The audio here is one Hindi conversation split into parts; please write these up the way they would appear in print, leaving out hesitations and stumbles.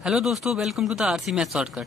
हेलो दोस्तों, welcome to the RC math shortcut.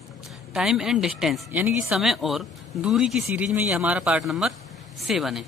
Time and distance यानी कि समय और दूरी की सीरीज में ये हमारा पार्ट नंबर 7 है।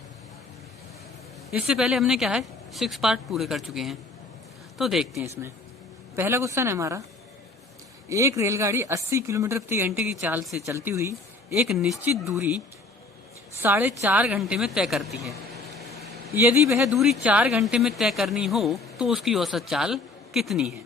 इससे पहले हमने क्या है 6 पार्ट पूरे कर चुके हैं। तो देखते हैं इसमें पहला क्वेश्चन है हमारा, एक रेलगाड़ी 80 किलोमीटर प्रति घंटे की चाल से चलती हुई एक निश्चित दूरी 4.5 घंटे में तय करती है। यदि वह दूरी 4 घंटे में तय करनी हो तो उसकी औसत चाल कितनी है।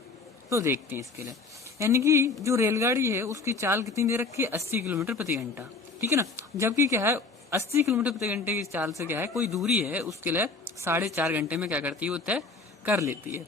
तो देखते हैं इसके लिए, यानी कि जो रेलगाड़ी है उसकी चाल कितनी दे रखी है 80 किलोमीटर प्रति घंटा, ठीक है ना। जबकि क्या है 80 किलोमीटर प्रति घंटे की चाल से क्या है कोई दूरी है उसके लिए 4.5 घंटे में क्या करती है वो तय कर लेती है।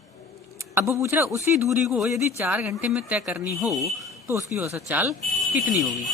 अब वो पूछ रहा है उसी दूरी को यदि 4 घंटे में तय करनी हो तो उसकी औसत चाल कितनी होगी।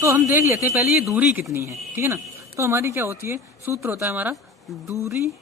तो हम देख लेते हैं पहले ये दूरी कितनी है, ठीक है ना। तो हमारी क्या होती है, सूत्र होता है हमारा दूरी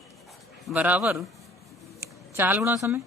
बराबर चाल गुणा समय,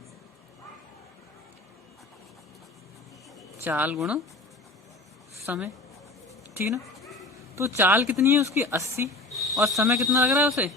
चाल गुणा समय, ठीक है ना। तो चाल कितनी है उसकी 80 और समय कितना लग रहा है उसे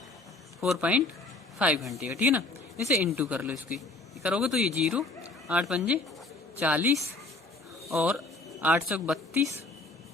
4.5 घंटे का, ठीक है ना। इसे इंटू कर लो, इसकी करोगे तो ये 0 8 पंजे 40 और 8 चौक 32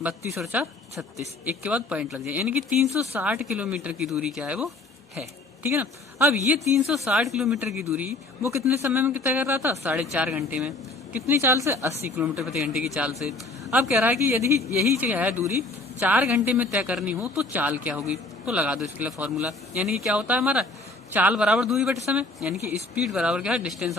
32 और 4 36, एक के बाद पॉइंट लग जाए, यानी कि 360 किलोमीटर की दूरी क्या है वो है, ठीक है ना। अब ये 360 किलोमीटर की दूरी वो कितने समय में तय कर रहा था 4.5 घंटे में, कितनी चाल से 80 किलोमीटर प्रति घंटे की चाल से। अब कह रहा है कि यदि यही क्या है दूरी 4 घंटे में तय करनी हो तो चाल क्या होगी। तो लगा दो इसके लिए फॉर्मूला, यानी कि क्या होता है हमारा चाल बराबर दूरी बटे समय, यानी कि स्पीड बराबर क्या है डिस्टेंस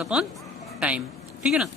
अपॉन टाइम, ठीक है ना।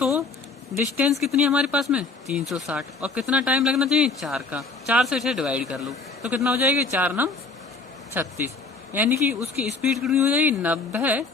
तो डिस्टेंस कितनी है हमारे पास में 360 और कितना टाइम लगना चाहिए 4 का, 4 से इसे डिवाइड कर लो तो कितना हो जाएगा 4 9 36, यानी कि उसकी स्पीड कितनी हो जाएगी 90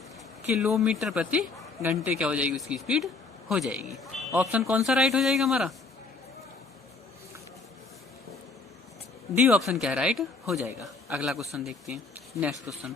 किलोमीटर प्रति घंटे क्या हो जाएगी उसकी स्पीड हो जाएगी। ऑप्शन कौन सा राइट हो जाएगा हमारा, डी ऑप्शन क्या है राइट हो जाएगा। अगला क्वेश्चन देखते हैं, नेक्स्ट क्वेश्चन।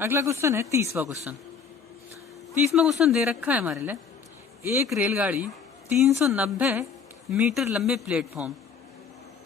अगला क्वेश्चन है 30वां क्वेश्चन। 30वां क्वेश्चन दे रखा है हमारे लिए, एक रेलगाड़ी 390 मीटर लंबे प्लेटफॉर्म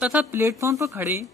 तथा प्लेटफॉर्म पर खड़े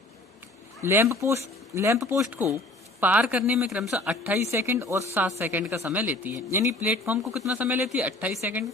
लैंप पोस्ट को पार करने में क्रमशः 28 सेकंड और 7 सेकंड का समय लेती है। यानी प्लेटफॉर्म को कितना समय लेती है 28 सेकंड,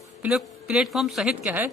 प्लेटफॉर्म सहित क्या है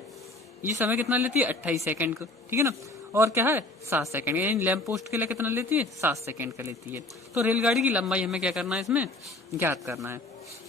ये समय कितना लेती है 28 सेकंड का, ठीक है ना। और क्या है 7 सेकंड, यानी लैंप पोस्ट के लिए कितना लेती है 7 सेकंड का लेती है। तो रेलगाड़ी की लंबाई हमें क्या करना है इसमें ज्ञात करना है।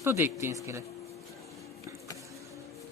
तो देखते हैं इसके लिए,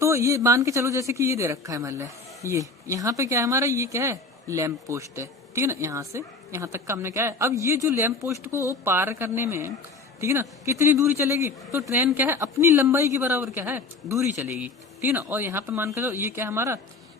तो ये मान के चलो जैसे कि ये दे रखा है मान लिया, ये यहाँ पे क्या है हमारा ये क्या है लैंप पोस्ट है, ठीक है ना। यहाँ से यहाँ तक का हमने क्या है, अब ये जो लैंप पोस्ट को पार करने में ठीक है ना कितनी दूरी चलेगी, तो ट्रेन क्या है अपनी लंबाई के बराबर क्या है दूरी चलेगी, ठीक है ना। और यहाँ पे मान के चलो ये क्या है हमारा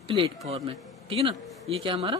प्लेटफॉर्म है, ठीक है ना। ये क्या हमारा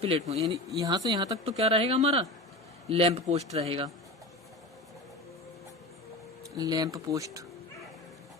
प्लेटफॉर्म, यानी यहाँ से यहाँ तक तो क्या रहेगा हमारा लैंप पोस्ट रहेगा, लैंप पोस्ट,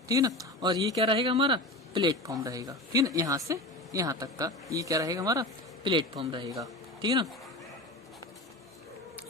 ठीक है ना। और ये क्या रहेगा हमारा प्लेटफॉर्म रहेगा, ठीक है ना। यहाँ से यहाँ तक का ये क्या रहेगा हमारा प्लेटफॉर्म रहेगा, ठीक है ना,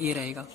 ये रहेगा।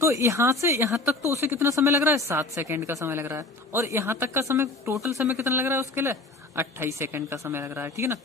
तो यहाँ से यहाँ तक तो उसे कितना समय लग रहा है 7 सेकंड का समय लग रहा है, और यहाँ तक का समय टोटल समय कितना लग रहा है उसके लिए 28 सेकंड का समय लग रहा है, ठीक है ना।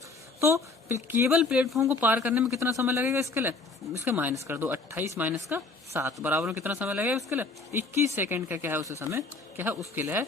तो केवल प्लेटफॉर्म को पार करने में कितना समय लगेगा इसके लिए, इसका माइनस कर दो 28 माइनस का 7 बराबर में कितना समय लगेगा उसके लिए 21 सेकंड का क्या है उसे समय क्या है उसके लिए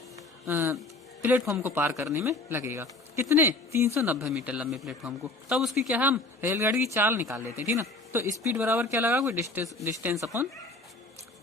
प्लेटफॉर्म को पार करने में लगेगा। कितने 390 मीटर लंबे प्लेटफॉर्म को। तब उसकी क्या है हम रेलगाड़ी की चाल निकाल लेते हैं, ठीक ना। तो स्पीड बराबर क्या लगा डिस्टेंस अपॉन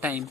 टाइम।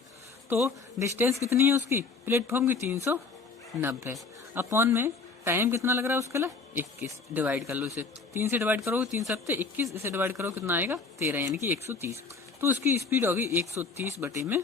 तो डिस्टेंस कितनी है उसकी प्लेटफॉर्म की 390 अपॉन में टाइम कितना लग रहा है उसके लिए 21, डिवाइड कर लो इसे 3 से डिवाइड करो 3 7 21, इसे डिवाइड करो कितना आएगा 13, यानी कि 130। तो उसकी स्पीड होगी 130 बटे में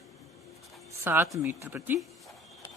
7 मीटर प्रति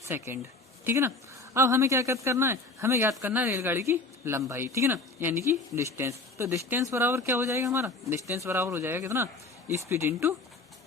सेकेंड, ठीक है ना। अब हमें क्या ज्ञात करना है, हमें ज्ञात करना है रेलगाड़ी की लंबाई, ठीक है ना, यानी कि डिस्टेंस। तो डिस्टेंस बराबर क्या हो जाएगा हमारा, डिस्टेंस बराबर हो जाएगा कितना स्पीड इंटू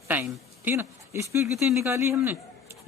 टाइम, ठीक है ना। स्पीड कितनी निकाली हमने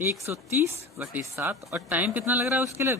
130 बटे 7 और टाइम कितना लग रहा है उसके लिए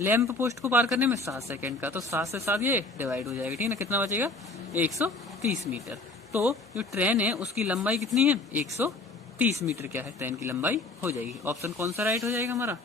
लैंप पोस्ट को पार करने में 7 सेकंड का। तो 7 से 7 ये डिवाइड हो जाएगा, ठीक है ना। कितना बचेगा 130 मीटर। तो जो ट्रेन है उसकी लंबाई कितनी है 130 मीटर क्या है ट्रेन की लंबाई हो जाएगी। ऑप्शन कौन सा राइट हो जाएगा हमारा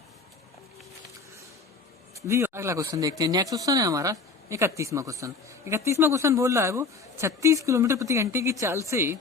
भी। अगला क्वेश्चन देखते हैं, नेक्स्ट क्वेश्चन है हमारा 31वां क्वेश्चन। 31वां क्वेश्चन बोल रहा है वो 36 किलोमीटर प्रति घंटे की चाल से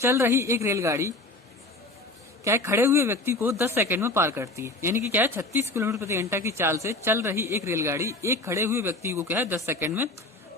चल रही एक रेलगाड़ी क्या है, खड़े हुए व्यक्ति को 10 सेकंड में पार करती है। यानी कि क्या है, 36 किलोमीटर प्रति घंटा की चाल से चल रही एक रेलगाड़ी एक खड़े हुए व्यक्ति को क्या है 10 सेकंड में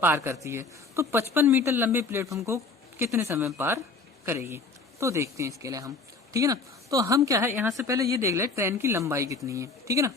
पार करती है। तो 55 मीटर लंबे प्लेटफॉर्म को कितने समय में पार करेगी? तो देखते हैं इसके लिए हम, ठीक है ना। तो हम क्या है, यहाँ से पहले ये देख ले ट्रेन की लंबाई कितनी है, ठीक है ना।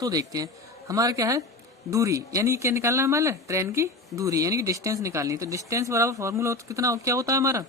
तो देखते हैं हमारा क्या है, दूरी, यानी क्या निकालना है हमारे ट्रेन की दूरी, यानी कि डिस्टेंस निकालनी है। तो डिस्टेंस बराबर फॉर्मूला कितना क्या होता है हमारा,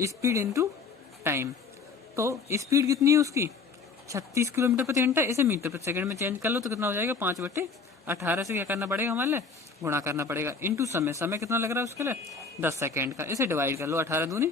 स्पीड इंटू टाइम। तो स्पीड कितनी है उसकी 36 किलोमीटर प्रति घंटा, इसे मीटर प्रति सेकंड में चेंज कर लो तो कितना हो जाएगा 5/18 से क्या करना पड़ेगा हमारे लिए, गुणा करना पड़ेगा, इंटू समय, समय कितना लग रहा है उसके लिए 10 सेकंड का, इसे डिवाइड कर लो 18 दूनी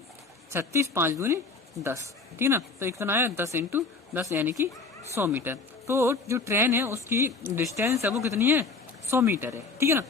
36, 5 दूनी 10, ठीक है ना। तो कितना आया 10 इंटू 10 यानी कि 100 मीटर। तो जो ट्रेन है उसकी डिस्टेंस है वो कितनी है 100 मीटर है, ठीक है ना।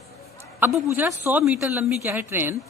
अब वो पूछ रहा है 100 मीटर लंबी क्या है ट्रेन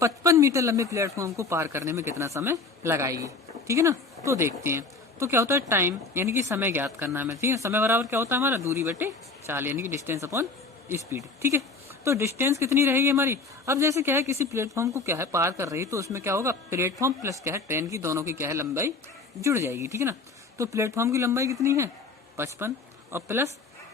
55 मीटर लंबे प्लेटफॉर्म को पार करने में कितना समय लगाएगी, ठीक है ना। तो देखते हैं, तो क्या होता है टाइम, यानी कि समय ज्ञात करना है, ठीक है। समय बराबर क्या होता है हमारा दूरी बटे चाल, यानी कि डिस्टेंस अपॉन स्पीड, ठीक है। तो डिस्टेंस कितनी रहेगी हमारी, अब जैसे क्या है किसी प्लेटफॉर्म को क्या है पार कर रही है तो उसमें क्या होगा, प्लेटफॉर्म प्लस क्या है ट्रेन की दोनों की क्या है लंबाई जुड़ जाएगी, ठीक है ना। तो प्लेटफॉर्म की लंबाई कितनी है 55 और प्लस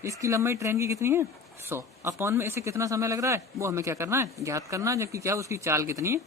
इसकी लंबाई ट्रेन की कितनी है 100, अपॉन में इसे कितना समय लग रहा है वो हमें क्या करना है ज्ञात करना है, जबकि क्या उसकी चाल कितनी है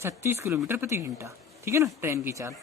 36 किलोमीटर प्रति घंटा, ठीक है ना ट्रेन की चाल।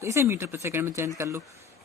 तो इसे मीटर प्रति सेकंड में चेंज कर लो,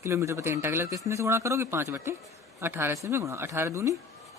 किलोमीटर प्रति घंटा के लिए कितने से गुणा करोगे 5/18 से में गुणा, 18 दूनी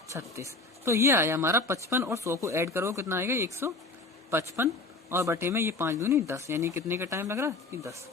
36। तो ये आया हमारा 55 और 100 को ऐड करो कितना आएगा 155 और बटे में ये 5 दूनी 10, यानी कितने का टाइम लग रहा है कि 10।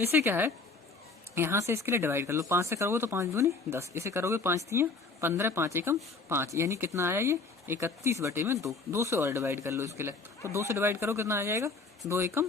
इसे क्या है यहाँ से इसके लिए डिवाइड कर लो, 5 से करोगे तो 5 दूनी 10, इसे करोगे 5 3 15, 5 एकम 5, यानी कितना आया ये 31 बटे में 2, 2 से और डिवाइड कर लो इसके लिए। तो 2 से डिवाइड करो कितना आ जाएगा 2 एकम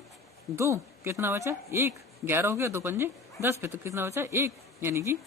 2, कितना बचा 1, 11 हो गया, 2 पंजे 10 पे तो कितना बचा 1, यानी कि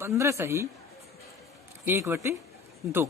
15 सही 1/2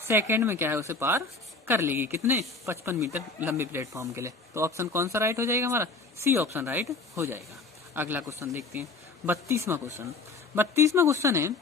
सेकेंड में क्या है उसे पार कर लेगी, कितने 55 मीटर लंबे प्लेटफॉर्म के लिए। तो ऑप्शन कौन सा राइट हो जाएगा हमारा, सी ऑप्शन राइट हो जाएगा। अगला क्वेश्चन देखते हैं 32वां क्वेश्चन। 32वां क्वेश्चन है,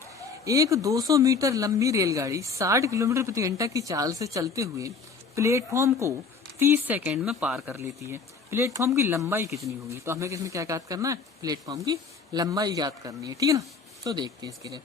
एक 200 मीटर लंबी रेलगाड़ी 60 किलोमीटर प्रति घंटा की चाल से चलते हुए प्लेटफॉर्म को 30 सेकंड में पार कर लेती है। प्लेटफॉर्म की लंबाई कितनी होगी, तो हमें किसमें क्या ज्ञात करना है प्लेटफॉर्म की लंबाई ज्ञात करनी है, ठीक है ना। तो देखते हैं इसके लिए,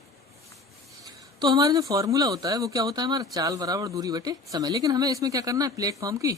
तो हमारा जो फॉर्मूला होता है वो क्या होता है हमारा चाल बराबर दूरी बटे समय, लेकिन हमें इसमें क्या करना है प्लेटफॉर्म की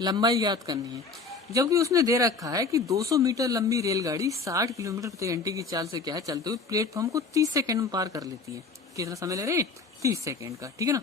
लंबाई ज्ञात करनी है। जबकि उसने दे रखा है कि 200 मीटर लंबी रेलगाड़ी 60 किलोमीटर प्रति घंटे की चाल से क्या है चलते हुए प्लेटफॉर्म को 30 सेकंड में पार कर लेती है। कितना समय ले रही है 30 सेकंड का, ठीक है ना।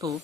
तो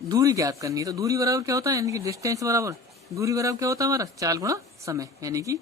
दूरी ज्ञात करनी है, तो दूरी बराबर क्या होता है, यानी कि डिस्टेंस बराबर दूरी बराबर क्या होता है हमारा चाल गुणा समय, यानी कि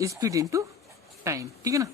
स्पीड इंटू टाइम, ठीक है ना।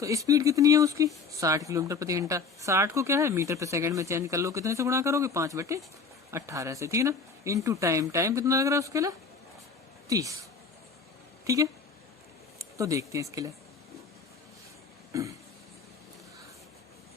तो स्पीड कितनी है उसकी 60 किलोमीटर प्रति घंटा, 60 को क्या है मीटर प्रति सेकंड में चेंज कर लो, कितने से गुणा करोगे 5/18 से, ठीक है ना, इंटू टाइम, टाइम कितना लग रहा है उसके लिए 30, ठीक है। तो देखते हैं इसके लिए,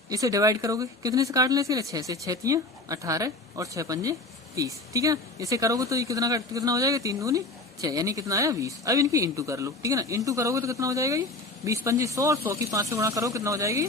इसे डिवाइड करोगे कितने से काट लें इसके लिए 6 से, 6 3 18 और 6 पंजे 30, ठीक है। इसे करोगे तो ये कितना हो जाएगा 3 दूनी 6, यानी कितना आया 20। अब इनकी इंटू कर लो, ठीक है ना, इंटू करोगे तो कितना हो जाएगा ये 20 पंजे 100 और 100 की 5 से गुणा करो कितना हो जाएगा ये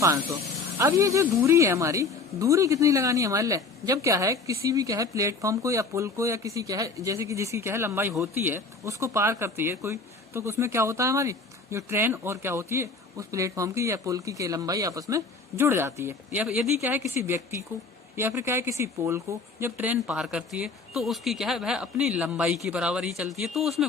500। अब ये जो दूरी है हमारी, दूरी कितनी लगानी है हमारे लिए, जब क्या है किसी भी क्या है प्लेटफॉर्म को या पुल को या किसी क्या है जैसे कि जिसकी क्या है लंबाई होती है उसको पार करती है कोई, तो उसमें क्या होता है हमारी जो ट्रेन और क्या होती है उस प्लेटफॉर्म की या पुल की लंबाई आपस में जुड़ जाती है। या यदि क्या है किसी व्यक्ति को या फिर क्या है किसी पोल को जब ट्रेन पार करती है तो उसकी क्या है वह अपनी लंबाई की बराबर ही चलती है, तो उसमें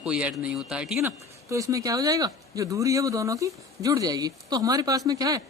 कोई ऐड नहीं होता है, ठीक है ना। तो इसमें क्या हो जाएगा जो दूरी है वो दोनों की जुड़ जाएगी। तो हमारे पास में क्या है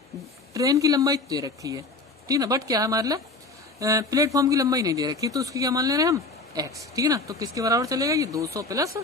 ट्रेन की लंबाई दे रखी है, ठीक है ना, बट क्या है हमारे लिए प्लेटफॉर्म की लंबाई नहीं दे रखी, तो उसकी क्या मान ले रहे हैं हम x, ठीक है ना। तो किसके बराबर चलेगा ये 200 प्लस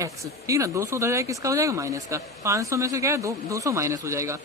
x, ठीक है ना। 200 उधर जाएगा किसका हो जाएगा माइनस का, 500 में से क्या है 200 माइनस हो जाएगा,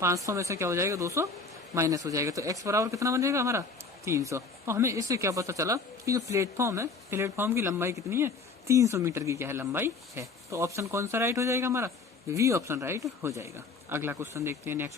500 में से क्या हो जाएगा 200 माइनस हो जाएगा, तो x बराबर कितना बन जाएगा हमारा 300। तो हमें इससे क्या पता चला कि जो प्लेटफॉर्म है प्लेटफॉर्म की लंबाई कितनी है 300 मीटर की क्या है लंबाई है। तो ऑप्शन कौन सा राइट हो जाएगा हमारा, वी ऑप्शन राइट हो जाएगा। अगला क्वेश्चन देखते हैं, नेक्स्ट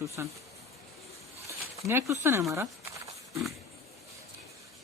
क्वेश्चन है हमारा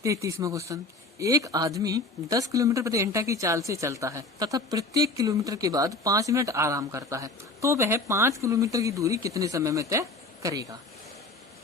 33वां क्वेश्चन। एक आदमी 10 किलोमीटर प्रति घंटा की चाल से चलता है तथा प्रत्येक किलोमीटर के बाद 5 मिनट आराम करता है, तो वह 5 किलोमीटर की दूरी कितने समय में तय करेगा,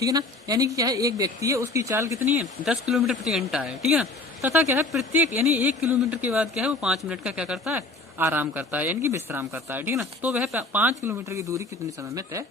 ठीक है ना। यानी कि क्या है एक व्यक्ति है उसकी चाल कितनी है 10 किलोमीटर प्रति घंटा है, ठीक है ना, तथा क्या है प्रत्येक यानी 1 किलोमीटर के बाद क्या है वो 5 मिनट का क्या करता है आराम करता है यानी कि विश्राम करता है, ठीक है ना। तो वह 5 किलोमीटर की दूरी कितने समय में तय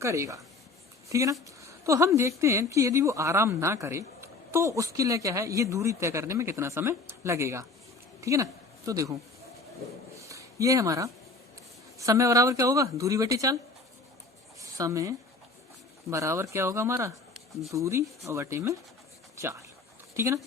करेगा, ठीक है ना। तो हम देखते हैं कि यदि वो आराम ना करे तो उसके लिए क्या है, ये दूरी तय करने में कितना समय लगेगा, ठीक है ना। तो देखो ये हमारा समय बराबर क्या होगा, दूरी बटे चाल। समय बराबर क्या होगा हमारा, दूरी और बटे में चाल, ठीक है ना।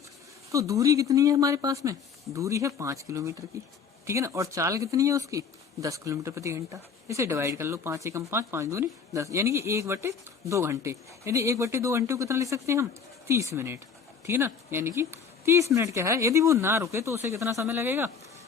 तो दूरी कितनी है हमारे पास में, दूरी है 5 किलोमीटर की, ठीक है ना। और चाल कितनी है उसकी, 10 किलोमीटर प्रति घंटा। इसे डिवाइड कर लो, 5 एकम 5, 5 दूनी 10, यानी कि 1/2 घंटे। यदि 1/2 घंटे को कितना लिख सकते हैं हम, 30 मिनट, ठीक है ना। यानी कि 30 मिनट क्या है, यदि वो ना रुके तो उसे कितना समय लगेगा,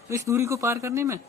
तो इस दूरी को पार करने में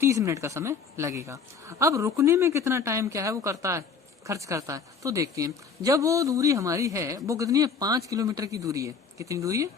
30 मिनट का समय लगेगा। अब रुकने में कितना टाइम क्या है वो करता है, खर्च करता है। तो देखते हैं, जब वो दूरी हमारी है वो कितनी है, 5 किलोमीटर की दूरी है। कितनी दूरी है,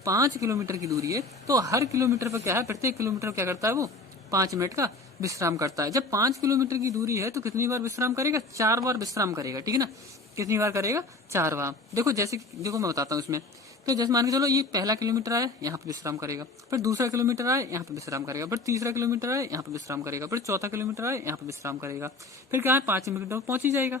5 किलोमीटर की दूरी है। तो हर किलोमीटर पर क्या है, प्रत्येक किलोमीटर क्या करता है वो 5 मिनट का विश्राम करता है। जब 5 किलोमीटर की दूरी है तो कितनी बार विश्राम करेगा, 4 बार विश्राम करेगा, ठीक है ना। कितनी बार करेगा, 4 बार। देखो जैसे, देखो मैं बताता हूँ इसमें। तो जैसे मान के चलो ये पहला किलोमीटर आया, यहाँ पे विश्राम करेगा, फिर दूसरा किलोमीटर आया, यहाँ पे विश्राम करेगा, फिर तीसरा किलोमीटर आया, यहाँ पे विश्राम करेगा, फिर चौथा किलोमीटर आया, यहाँ पे विश्राम करेगा, फिर क्या है 5 मिनट में पहुंच ही जाएगा,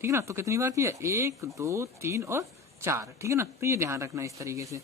ठीक है ना। तो कितनी बार किया, 1 2 3 और 4, ठीक है ना। तो ये ध्यान रखना इस तरीके से।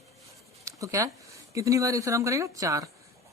तो क्या है, कितनी बार विश्राम करेगा,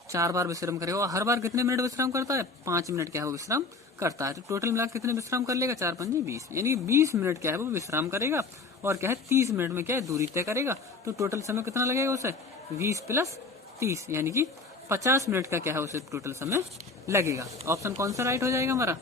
4 बार विश्राम करेगा। और हर बार कितने मिनट विश्राम करता है, 5 मिनट क्या है वो विश्राम करता है। तो टोटल मिला कितने विश्राम कर लेगा, 4 5 20, यानी 20 मिनट क्या है वो विश्राम करेगा। और क्या है 30 मिनट में क्या है दूरी तय करेगा। तो टोटल समय कितना लगेगा उसे, 20 + 30, यानी कि 50 मिनट का क्या है उसे टोटल समय लगेगा। ऑप्शन कौन सा राइट हो जाएगा हमारा,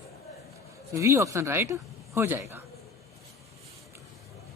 वी ऑप्शन राइट हो जाएगा।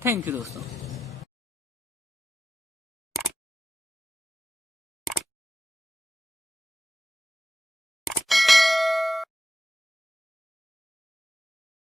थैंक यू दोस्तों।